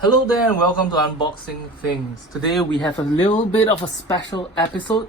Hello there and welcome to Unboxing Things. Today we have a little bit of a special episode.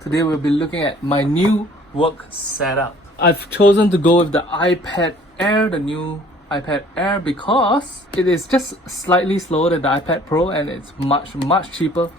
Today we'll be looking at my new work setup. I've chosen to go with the iPad Air, the new iPad Air, because it is just slightly slower than the iPad Pro and it's much cheaper.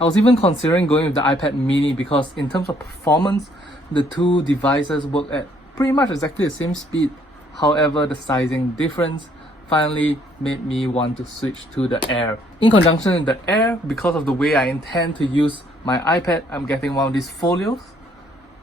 I was even considering going with the iPad Mini because in terms of performance, the two devices work at pretty much exactly the same speed. However, the sizing difference finally made me want to switch to the Air. In conjunction with the Air, because of the way I intend to use my iPad, I'm getting one of these folios.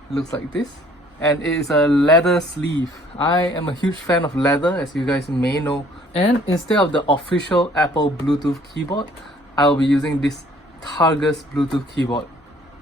It looks like this. And it is a leather sleeve. I am a huge fan of leather, as you guys may know. And instead of the official Apple Bluetooth keyboard, I will be using this Targus Bluetooth keyboard.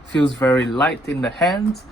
Feels very light in the hands.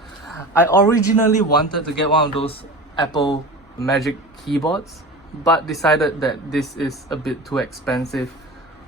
I originally wanted to get one of those Apple Magic keyboards, but decided that this is a bit too expensive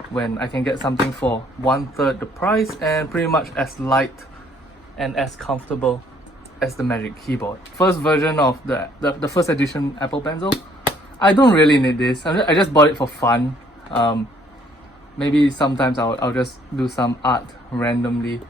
when I can get something for 1/3 the price and pretty much as light and as comfortable as the Magic keyboard. First version of the first edition Apple Pencil. I don't really need this. I just bought it for fun. Maybe sometimes I'll just do some art randomly.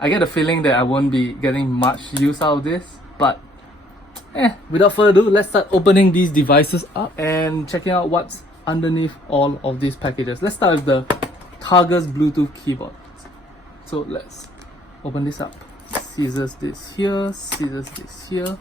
I get the feeling that I won't be getting much use out of this, but without further ado, let's start opening these devices up and checking out what's underneath all of these packages. Let's start with the Targus Bluetooth keyboard. So let's open this up. Scissors this here, scissors this here.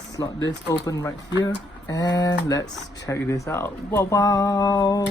Slot this open right here, and let's check this out. Wow!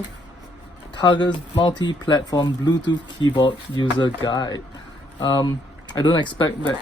Targus multi-platform Bluetooth keyboard user guide. I don't expect that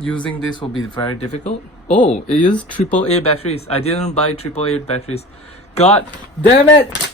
using this will be very difficult. Oh, it uses AAA batteries. I didn't buy AAA batteries. God damn it!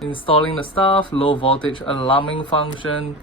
Installing the stuff, low voltage alarming function,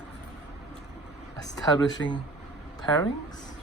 establishing pairings,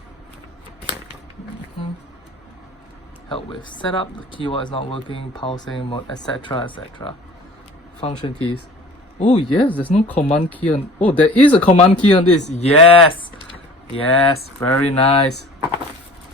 help with setup, the keyboard is not working, power saving mode, etc. Function keys. Oh yes, there's no command key on. Oh, there is a command key on this. Yes, very nice.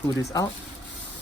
Pull this out,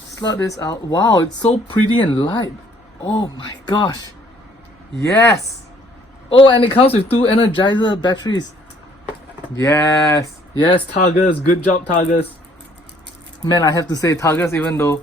slot this out. Wow, it's so pretty and light. Oh my gosh, yes. Oh, and it comes with 2 Energizer batteries. Yes, Targus, good job Targus. Man, I have to say Targus, even though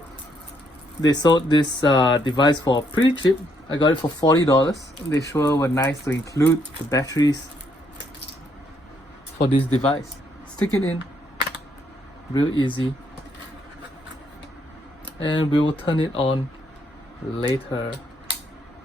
they sold this device for pretty cheap, I got it for $40. They sure were nice to include the batteries for this device. Stick it in, real easy, and we will turn it on later.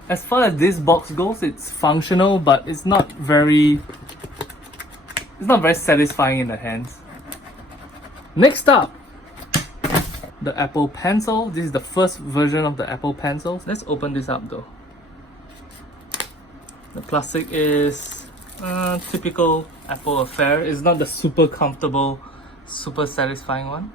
As far as this box goes, it's functional, but it's not very satisfying in the hands. Next up, the Apple Pencil. This is the first version of the Apple Pencil. Let's open this up though. The plastic is typical Apple affair. It's not the super comfortable, super satisfying one.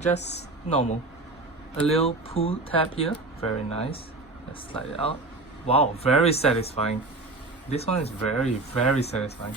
Just normal. A little pull tab here. Very nice. Let's slide it out. Wow, very satisfying. This one is very satisfying.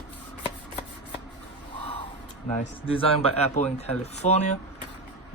Wow, nice. Designed by Apple in California.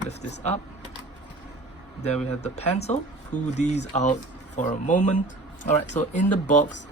Lift this up. There we have the pencil. Pull these out for a moment. Alright, so in the box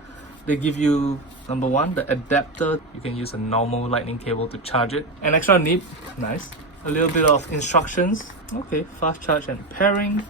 they give you, number one, the adapter. You can use a normal lightning cable to charge it. An extra nib, nice. A little bit of instructions. Okay, fast charge and pairing.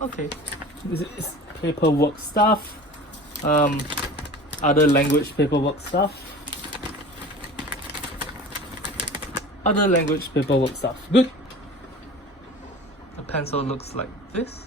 Okay, this is paperwork stuff. Other language paperwork stuff. Good. The pencil looks like this.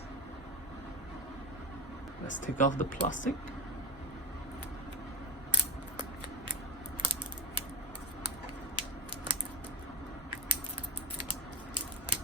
Let's take off the plastic.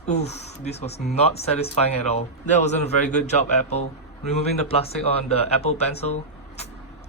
Oof, this was not satisfying at all. That wasn't a very good job, Apple. Removing the plastic on the Apple Pencil,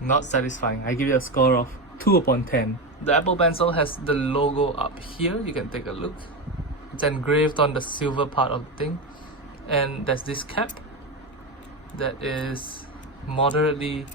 not satisfying. I give it a score of 2 upon 10. The Apple Pencil has the logo up here. You can take a look. It's engraved on the silver part of the thing. And there's this cap that is moderately...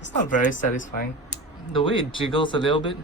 It's not very satisfying. The way it jiggles a little bit,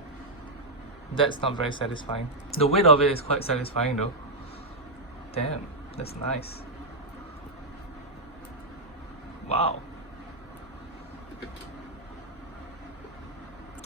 that's not very satisfying. The weight of it is quite satisfying though. Damn, that's nice. Wow.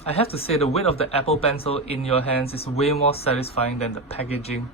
I have to say the weight of the Apple Pencil in your hands is way more satisfying than the packaging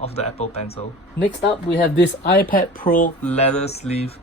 of the Apple Pencil. Next up, we have this iPad Pro leather sleeve.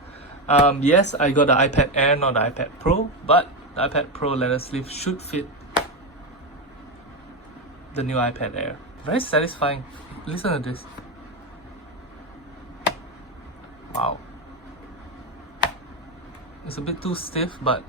Yes, I got the iPad Air, not the iPad Pro, but the iPad Pro leather sleeve should fit the new iPad Air. Very satisfying. Listen to this. Wow. It's a bit too stiff, but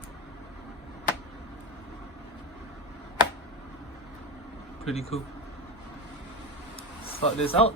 pretty cool. Sort this out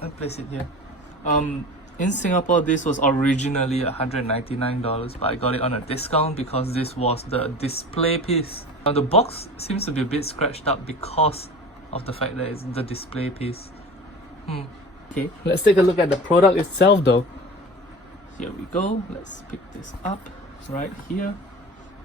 and place it here. In Singapore, this was originally $199, but I got it on a discount because this was the display piece. Now the box seems to be a bit scratched up because of the fact that it's the display piece. Okay, let's take a look at the product itself though. Here we go. Let's pick this up right here.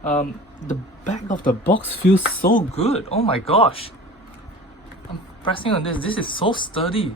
The back of the box feels so good. Oh my gosh. I'm pressing on this. This is so sturdy.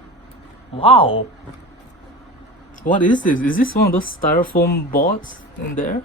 Wow. What is this? Is this one of those styrofoam boards in there?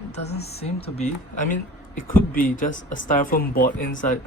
It doesn't seem to be. I mean, it could be just a styrofoam board inside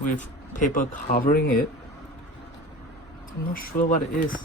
with paper covering it. I'm not sure what it is.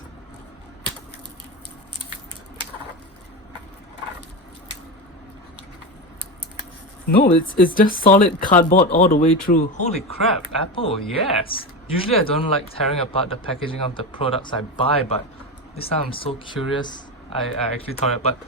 No, it's just solid cardboard all the way through. Holy crap, Apple, yes! Usually I don't like tearing apart the packaging of the products I buy, but this time I'm so curious. I actually tore it apart.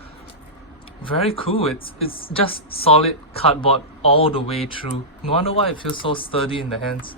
Very cool. It's just solid cardboard all the way through. No wonder why it feels so sturdy in the hands.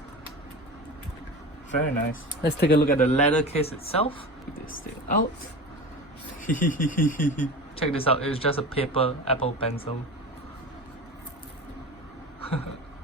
Very nice. Let's take a look at the leather case itself. Take this thing out. Check this out. It's just a paper Apple Pencil.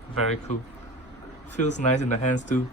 Very cool. Feels nice in the hands too.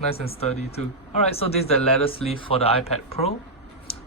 Nice and sturdy too. Alright, so this is the leather sleeve for the iPad Pro.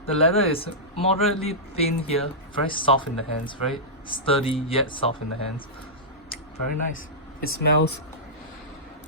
The leather is moderately thin here, very soft in the hands, very sturdy yet soft in the hands. Very nice. It smells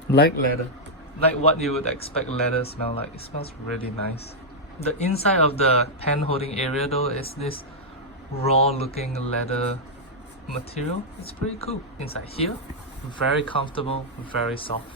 like leather. Like what you would expect leather to smell like. It smells really nice. The inside of the pen holding area though is this raw looking leather material. It's pretty cool. Inside here, very comfortable, very soft.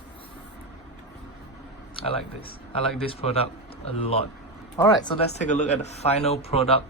I like this. I like this product a lot. Alright, so let's take a look at the final product,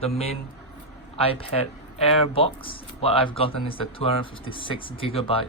the main iPad Air box. What I've gotten is the 256GB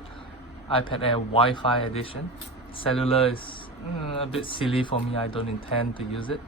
iPad Air Wi-Fi edition. Cellular is a bit silly for me. I don't intend to use it.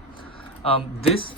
This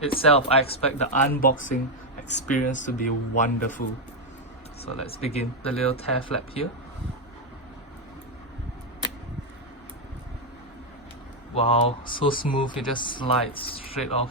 itself, I expect the unboxing experience to be wonderful. So let's begin. The little tear flap here. Wow, so smooth, it just slides straight off.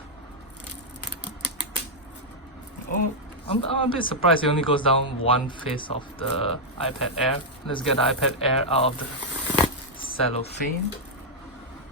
Oh, I'm a bit surprised it only goes down one face of the iPad Air. Let's get the iPad Air out of the cellophane.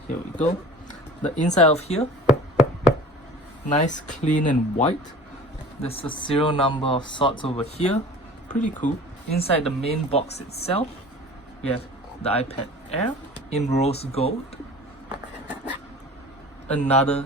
Here we go. The inside of here, nice, clean and white. There's a serial number of sorts over here. Pretty cool. Inside the main box itself, we have the iPad Air in rose gold. Another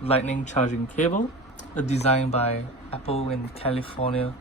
lightning charging cable, a design by Apple in California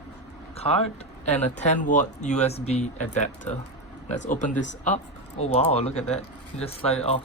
card, and a 10-watt USB adapter. Let's open this up. Oh wow, look at that. You just slide it off.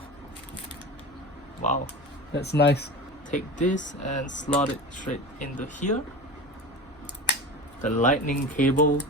Wow, that's nice. Take this and slot it straight into here. The lightning cable.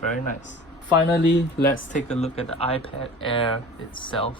Very nice. Finally, let's take a look at the iPad Air itself.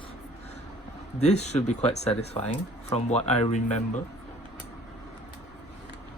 This should be quite satisfying from what I remember.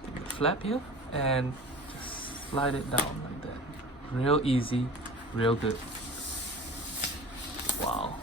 Take the flap here and just slide it down like that. Real easy, real good. Wow.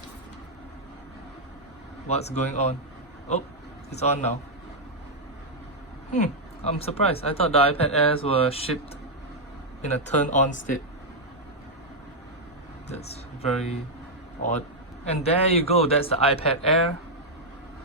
What's going on? Oh, it's on now. I'm surprised. I thought the iPad Airs were shipped in a turn-on state. That's very odd. And there you go, that's the iPad Air.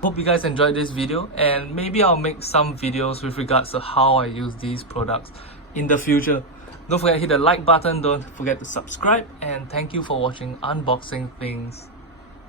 Hope you guys enjoyed this video, and maybe I'll make some videos with regards to how I use these products in the future. Don't forget to hit the like button, don't forget to subscribe, and thank you for watching Unboxing Things.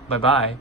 Bye bye.